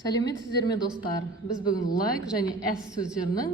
Сәлеметсіздер ме достар? Біз бүгін like және as сөздерінің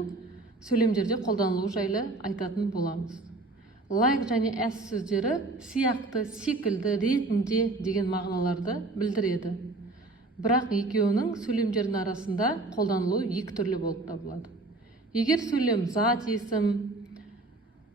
сөйлемдерде қолданылуы жайлы айтатын боламыз. Like және as сөздері сияқты, секілді, ретінде деген мағыналарды білдіреді. Бірақ екеуінің сөйлемдердің арасында қолданылуы екі түрлі болып табылады. Егер сөйлем зат есім,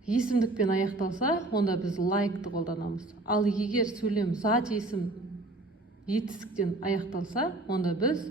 есімдікпен аяқталса, онда біз like'ты қолданамыз. Ал егер сөйлем зат есім, етістіктен аяқталса, онда біз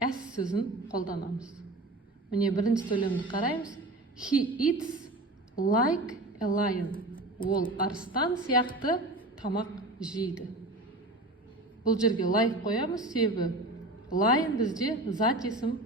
as сөзін қолданамыз. Міне бірінші сөйлемді қараймыз. He eats like a lion. Ол арыстан сияқты тамақ жейді. Бұл жерге like қоямыз, себебі lion бізде зат есім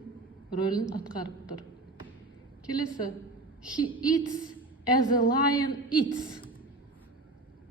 рөлін атқарып тұр. Келесі. He eats as a lion eats.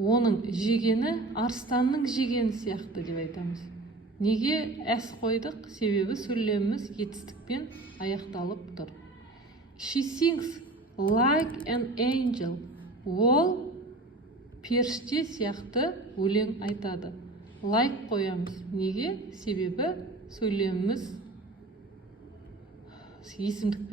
Оның жегені арыстанның жегені сияқты деп айтамыз. Неге as қойдық? Себебі сөйлеміміз етістікпен аяқталып тұр. She sings like an angel. Ол періште сияқты өлең айтады. Like қоямыз. Неге? Себебі сөйлеміміз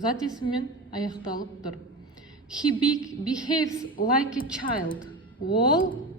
зат есіммен аяқталып тұр. He behaves like a child. Ол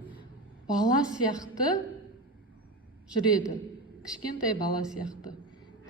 бала сияқты жүреді. Кішкентай бала сияқты.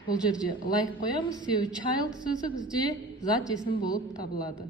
Бұл жерде like қоямыз, себебі child сөзі бізде зат есім болып табылады.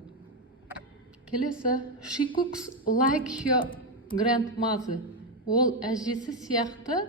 Келесі. She cooks like her grandmother. Ол әжесі сияқты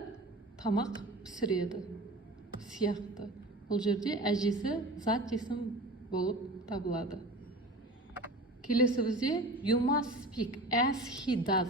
тамақ пісіреді. Сияқты. Бұл жерде әжесі зат есім болып табылады. Келесі бізде you must speak as he does.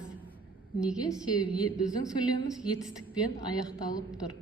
Неге? Себебі біздің сөйлеміміз етістікпен аяқталып тұр.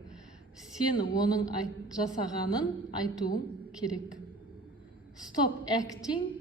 Сен оның жасағанын айтуың керек. Stop acting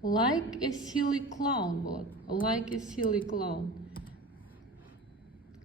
like a silly clown болады. Like a silly clown.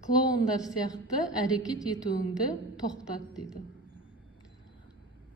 Клоундар сияқты әрекет етуіңді тоқтат дейді.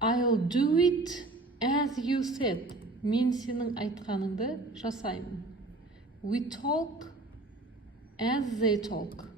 I'll do it as you said. Мен сенің айтқаныңды жасаймын. We talk as they talk.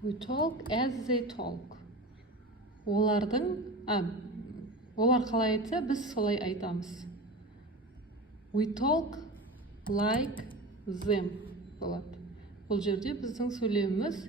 We talk as they talk. Олар қалай айтса, біз солай айтамыз. We talk like them болады. Бұл жерде біздің сөйлеміміз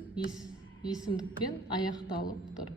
есімдікпен аяқталып тұр.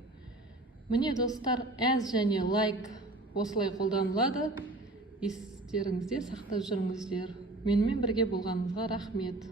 Міне достар, as және like осылай қолданылады. Естеріңізде сақтап жүріңіздер. Менімен бірге болғаныңызға рахмет.